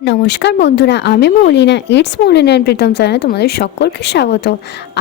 নমস্কার বন্ধুরা, আমি মৌলিনা। ইটস মৌলিনা অ্যান্ড প্রীতম চ্যানেলে তোমাদের সকলকে স্বাগত।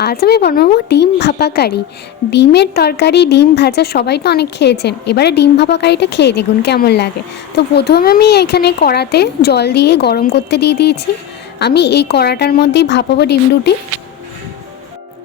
আজ আমি বানাবো ডিম ভাপা কারি। ডিমের তরকারি, ডিম ভাজা সবাই তো অনেক খেয়েছেন। এবারে ডিম ভাপা কারিটা খেয়ে দেখুন কেমন লাগে। তো প্রথমে আমি এখানে কড়াতে জল দিয়ে গরম করতে দিয়ে দিয়েছি। আমি এই কড়াটার মধ্যেই ভাপাবো ডিম দুটি।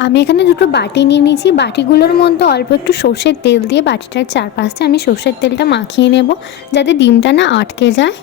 আমি এখানে দুটো বাটি নিয়ে নিয়েছি। বাটিগুলোর মধ্যে অল্প একটু সর্ষের তেল দিয়ে বাটিটার চারপাশে আমি সর্ষের তেলটা মাখিয়ে নেব, যাতে ডিমটা না আটকে যায়।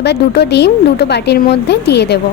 এবার দুটো ডিম দুটো বাটির মধ্যে দিয়ে দেব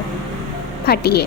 ফাটিয়ে।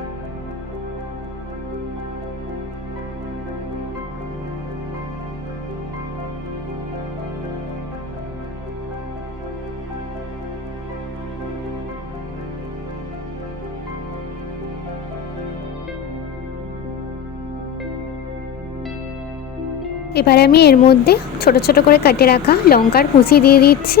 এবার আমি এর মধ্যে ছোট ছোট করে কেটে রাখা লঙ্কার কুচি দিয়ে দিচ্ছি।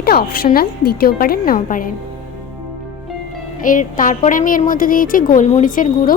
এটা অপশনাল, দিতেও পারেন নাও পারেন। তারপরে আমি এর মধ্যে দিয়েছি গোলমরিচের গুঁড়ো,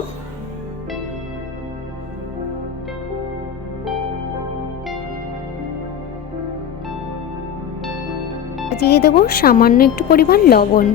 দিয়ে দেবো সামান্য একটু পরিমাণ লবণ।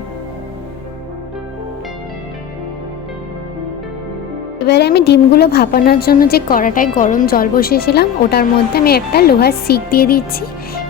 এবারে আমি ডিমগুলো ভাপানোর জন্য যে কড়াটায় গরম জল বসিয়েছিলাম ওটার মধ্যে আমি একটা লোহার শিক দিয়ে দিচ্ছি।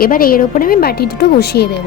এবার এর ওপরে আমি বাটি দুটো বসিয়ে দেব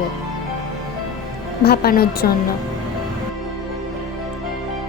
ভাপানোর জন্য।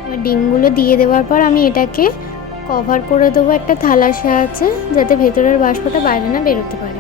এবার ডিমগুলো দিয়ে দেওয়ার পর আমি এটাকে কভার করে দেবো একটা থালার সাহায্যে, যাতে ভেতরের বাষ্পটা বাইরে না বেরোতে পারে।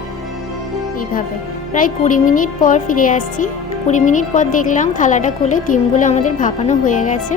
এইভাবে প্রায় 20 মিনিট পর ফিরে আসছি। 20 মিনিট পর দেখলাম থালাটা খুলে ডিমগুলো আমাদের ভাপানো হয়ে গেছে।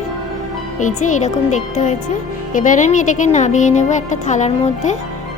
এই যে এরকম দেখতে হয়েছে। এবার আমি এটাকে নামিয়ে নেব একটা থালার মধ্যে।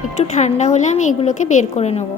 একটু ঠান্ডা হলে আমি এগুলোকে বের করে নেব।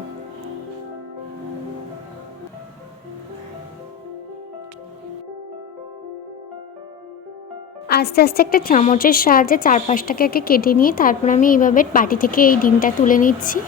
আস্তে আস্তে একটা চামচের সাহায্যে চারপাশটাকে কেটে নিয়ে তারপর আমি এইভাবে বাটি থেকে এই ডিমটা তুলে নিচ্ছি।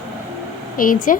এই যে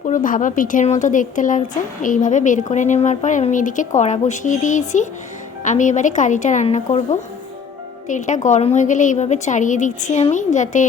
পুরো ভাপা পিঠের মতো দেখতে লাগছে। এইভাবে বের করে নেওয়ার পর আমি এদিকে কড়া বসিয়ে দিয়েছি। আমি এবারে কারিটা রান্না করব। তেলটা গরম হয়ে গেলে এইভাবে চাড়িয়ে দিচ্ছি আমি, যাতে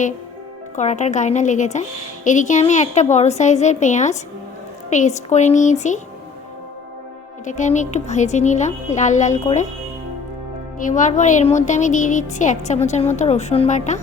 কড়াটার গায়ে না লেগে যায়। এদিকে আমি একটা বড় সাইজের পেঁয়াজ পেস্ট করে নিয়েছি। এটাকে আমি একটু ভেজে নিলাম লাল লাল করে। এবার পর এর মধ্যে আমি দিয়ে দিচ্ছি 1 চামচের মতো রসুন বাটা।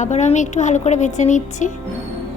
আবার আমি একটু ভালো করে ভেজে নিচ্ছি।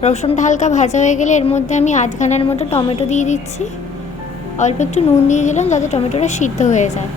রসুনটা হালকা ভাজা হয়ে গেলে এর মধ্যে আমি আধখানার মতো টমেটো দিয়ে দিচ্ছি। অল্প একটু নুন দিয়ে দিলাম যাতে টমেটোটা সিদ্ধ হয়ে যায়।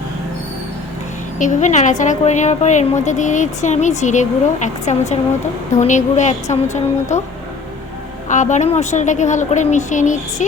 এইভাবে নাড়াচাড়া করে নেওয়ার পর এর মধ্যে দিয়ে দিচ্ছি আমি জিরে গুঁড়ো 1 চামচের মতো, ধনে গুঁড়ো 1 চামচের মতো। আবারও মশলাটাকে ভালো করে মিশিয়ে নিচ্ছি।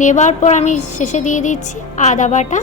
নেবার পর আমি শেষে দিয়ে দিচ্ছি আদা বাটা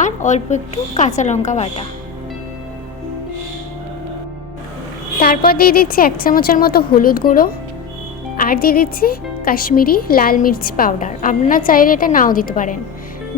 আর অল্প একটু কাঁচা লঙ্কা বাটা। তারপর দিয়ে দিচ্ছি 1 চামচের মতো হলুদ গুঁড়ো আর দিয়ে দিচ্ছি কাশ্মীরি লাল মির্চ পাউডার। আপনারা চাইলে এটা নাও দিতে পারেন।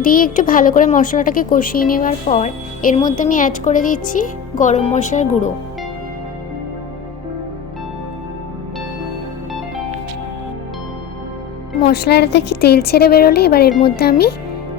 দিয়ে একটু ভালো করে মশলাটাকে কষিয়ে নেওয়ার পর এর মধ্যে আমি অ্যাড করে দিচ্ছি গরম মশলার গুঁড়ো। মশলাটা থেকে তেল ছেড়ে বেরোলে এবার এর মধ্যে আমি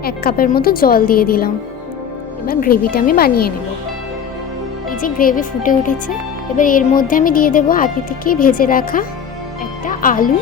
1 কাপের মতো জল দিয়ে দিলাম। এবার গ্রেভিটা আমি বানিয়ে নেব। এই যে গ্রেভি ফুটে উঠেছে, এবার এর মধ্যে আমি দিয়ে দেবো আগে থেকে ভেজে রাখা একটা আলু।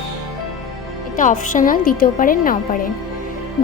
এটা অপশনাল, দিতেও পারেন নাও পারেন।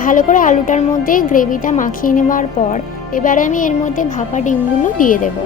ভালো করে আলুটার মধ্যে গ্রেভিটা মাখিয়ে নেওয়ার পর এবার আমি এর মধ্যে ভাপা ডিমগুলো দিয়ে দেব।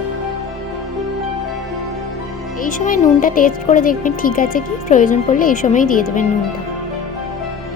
এই সময় নুনটা টেস্ট করে দেখবেন ঠিক আছে কি, প্রয়োজন পড়লে এই সময় দিয়ে দেবেন নুনটা।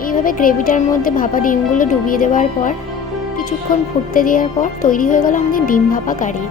এইভাবে গ্রেভিটার মধ্যে ভাপা ডিমগুলো ডুবিয়ে দেওয়ার পর কিছুক্ষণ ফুটতে দেওয়ার পর তৈরি হয়ে গেল আমাদের ডিম ভাপা কারি।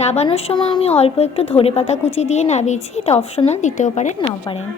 নাবানোর সময় আমি অল্প একটু ধনেপাতা কুচি দিয়ে নাবিয়েছি। এটা অপশনাল, দিতেও পারেন নাও পারেন।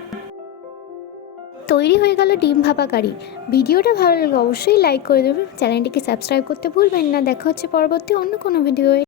তৈরি হয়ে গেল ডিম ভাপা কারি। ভিডিওটা ভালো লাগলে অবশ্যই লাইক করে দেবেন। চ্যানেলটিকে সাবস্ক্রাইব করতে ভুলবেন না। দেখা হচ্ছে পরবর্তী অন্য কোনো ভিডিওয়ে।